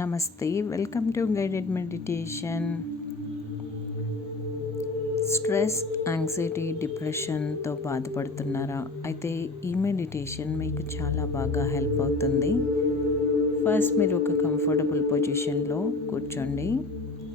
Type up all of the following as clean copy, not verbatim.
నమస్తే, welcome to guided meditation. Stress, anxiety, డిప్రెషన్తో బాధపడుతున్నారా? అయితే ఈ మెడిటేషన్ మీకు చాలా బాగా హెల్ప్ అవుతుంది. ఫస్ట్ మీరు ఒక కంఫర్టబుల్ పొజిషన్లో కూర్చోండి,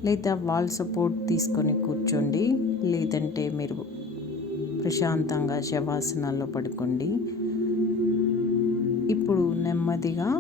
లేదా వాల్ సపోర్ట్ తీసుకొని కూర్చోండి, లేదంటే మీరు ప్రశాంతంగా శవాసనాల్లో పడుకోండి. ఇప్పుడు నెమ్మదిగా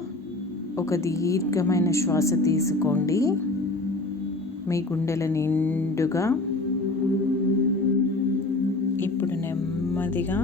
ఒక దీర్ఘమైన శ్వాస తీసుకోండి. మీ గుండెల నిండుగా. ఇప్పుడు నెమ్మదిగా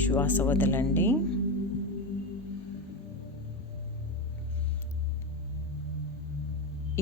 శ్వాస వదలండి.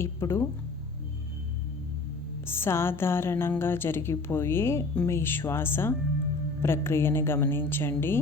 ఇప్పుడు సాధారణంగా జరిగిపోయే మీ శ్వాస ప్రక్రియని గమనించండి.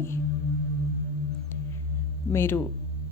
మీరు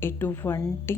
ఎటువంటి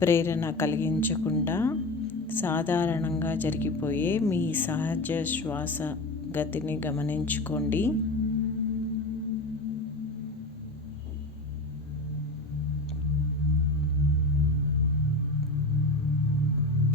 ప్రేరణ కలిగించకుండా సాధారణంగా జరిగిపోయే మీ సహజ శ్వాస గతిని గమనించుకోండి.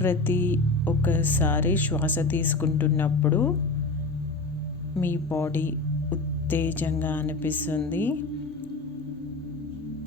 ప్రతి ఒక్కసారి శ్వాస తీసుకుంటున్నప్పుడు మీ బాడీ ఉత్తేజంగా అనిపిస్తుంది.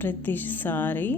ప్రతిసారి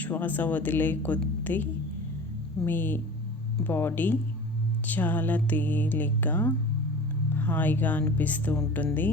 శ్వాస వదిలే కొద్దీ మీ బాడీ చాలా తేలిగ్గా, హాయిగా అనిపిస్తూ ఉంటుంది.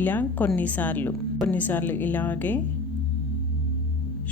ఇలా కొన్నిసార్లు ఇలాగే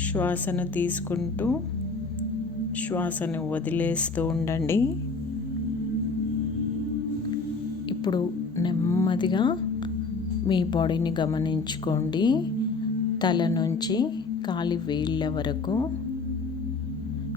శ్వాసను తీసుకుంటూ శ్వాసను వదిలేస్తూ ఉండండి. ఇప్పుడు నెమ్మదిగా మీ బాడీని గమనించుకోండి. తల నుంచి కాలి వేళ్ళ వరకు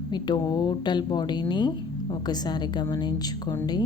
మీ టోటల్ బాడీని ఒకసారి గమనించుకోండి.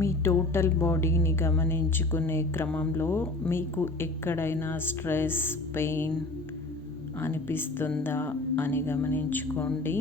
మీ టోటల్ బాడీని గమనించుకునే క్రమంలో మీకు ఎక్కడైనా స్ట్రెస్, పెయిన్ అనిపిస్తుందా అని గమనించుకోండి.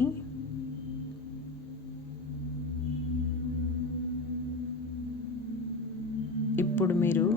ఇప్పుడు మీరు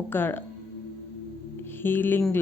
ఒక హీలింగ్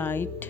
లైట్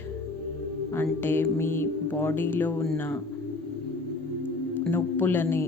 అంటే మీ బాడీలో ఉన్న నొప్పులని,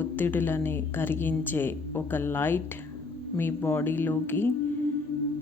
ఒత్తిడులని కరిగించే ఒక లైట్ మీ బాడీలోకి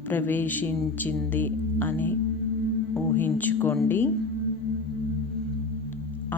ప్రవేశించింది అని ఊహించుకోండి.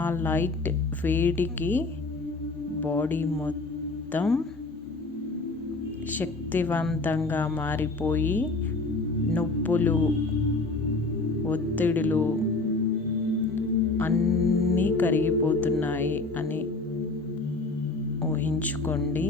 ఆ లైట్ వేడికి బాడీ మొత్తం శక్తివంతంగా మారిపోయి నొప్పులు, ఒత్తిడులు అన్నీ కరిగిపోతున్నాయి అని ఊహించుకోండి.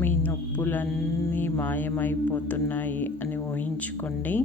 మీ నొప్పులన్నీ మాయమైపోతున్నాయి అని ఊహించుకోండి.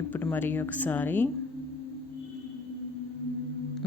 ఇప్పుడు మరి ఒకసారి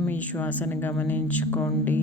మీ శ్వాసను గమనించుకోండి.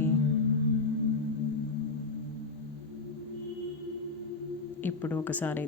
ఇప్పుడు ఒకసారి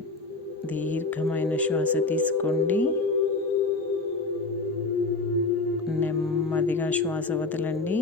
దీర్ఘమైన శ్వాస తీసుకోండి. నెమ్మదిగా శ్వాస వదలండి.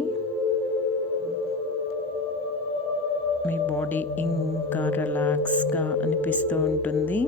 మీ బాడీ ఇంకా రిలాక్స్గా అనిపిస్తూ ఉంటుంది.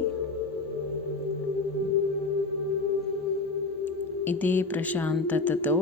ఇదే ప్రశాంతతతో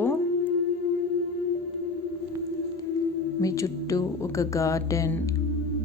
మీ చుట్టూ ఒక గార్డెన్,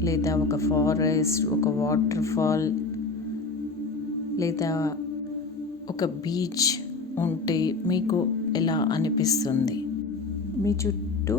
లేదా ఒక ఫారెస్ట్, ఒక వాటర్ ఫాల్, లేదా ఒక బీచ్ ఉంటే మీకు ఎలా అనిపిస్తుంది? మీ చుట్టూ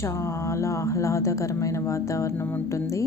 చాలా ఆహ్లాదకరమైన వాతావరణం ఉంటుంది.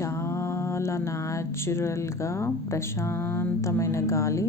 చాలా న్యాచురల్గా ప్రశాంతమైన గాలి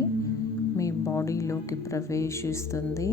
మీ బాడీలోకి ప్రవేశిస్తుంది.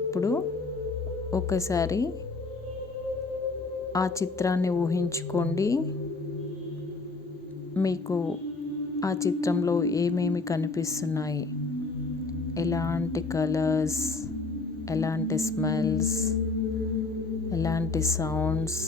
ఇప్పుడు ఒకసారి ఆ చిత్రాన్ని ఊహించుకోండి. మీకు ఆ చిత్రంలో ఏమేమి కనిపిస్తున్నాయి? ఎలాంటి కలర్స్, ఎలాంటి స్మెల్స్, ఎలాంటి సౌండ్స్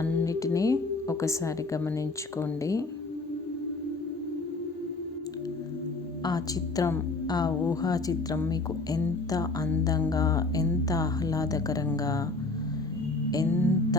అన్నిటినీ ఒకసారి గమనించుకోండి. ఆ చిత్రం, ఆ ఊహా చిత్రం మీకు ఎంత అందంగా, ఎంత ఆహ్లాదకరంగా, ఎంత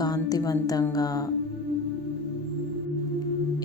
కాంతివంతంగా,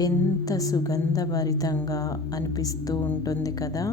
ఎంత సుగంధభరితంగా అనిపిస్తూ ఉంటుంది కదా.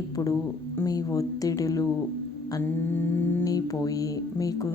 ఇప్పుడు మీ ఒత్తిడులు అన్నీ పోయి మీకు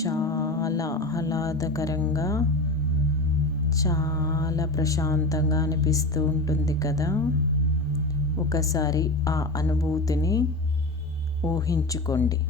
చాలా ఆహ్లాదకరంగా, చాలా ప్రశాంతంగా అనిపిస్తూ ఉంటుంది కదా. ఒకసారి ఆ అనుభూతిని ఊహించుకోండి.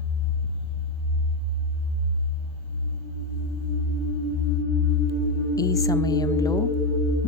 ఈ సమయంలో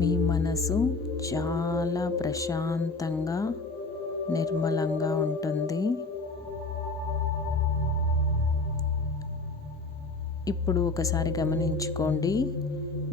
మీ మనసు చాలా ప్రశాంతంగా, నిర్మలంగా ఉంటుంది. ఇప్పుడు ఒకసారి గమనించుకోండి,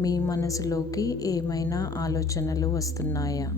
మీ మనసులోకి ఏమైనా ఆలోచనలు వస్తున్నాయా?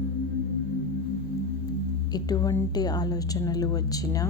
ఎటువంటి ఆలోచనలు వచ్చినా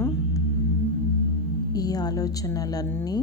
ఈ ఆలోచనలన్నీ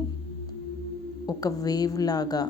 ఒక వేవ్ లాగా,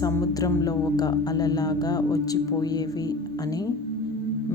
సముద్రంలో ఒక అలలాగా వచ్చిపోయేవి అని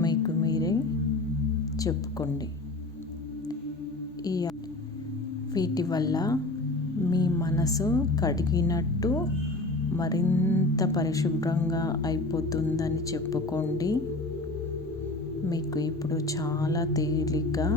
మీకు మీరే చెప్పుకోండి. వీటి వల్ల మీ మనసు కడిగినట్టు మరింత పరిశుభ్రంగా అయిపోతుందని చెప్పుకోండి. మీకు ఇప్పుడు చాలా తేలిగ్గా,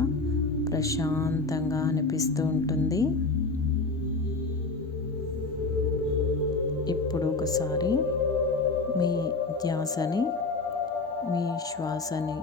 ప్రశాంతంగా అనిపిస్తూ ఉంటుంది. ఇప్పుడు ఒకసారి మీ ధ్యాసని, మీ శ్వాసని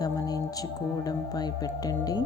గమనించుకోవడంపై పెట్టండి.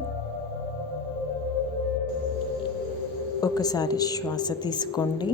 ఒకసారి శ్వాస తీసుకోండి,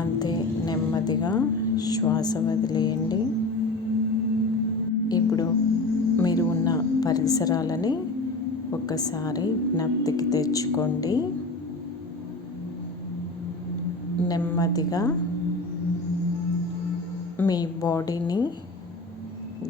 అంతే నెమ్మదిగా శ్వాస వదిలేయండి. ఇప్పుడు మీరు ఉన్న పరిసరాలని ఒకసారి జ్ఞప్తికి తెచ్చుకోండి. నెమ్మదిగా మీ బాడీని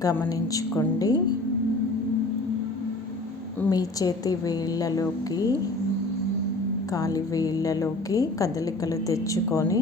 గమనించుకోండి. మీ చేతి వేళ్ళలోకి, కాలి వేళ్ళలోకి కదలికలు తెచ్చుకొని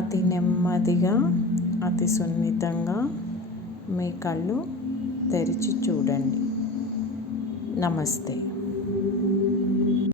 అతి నెమ్మదిగా, అతి సున్నితంగా మీ కళ్ళు తెరిచి చూడండి. నమస్తే.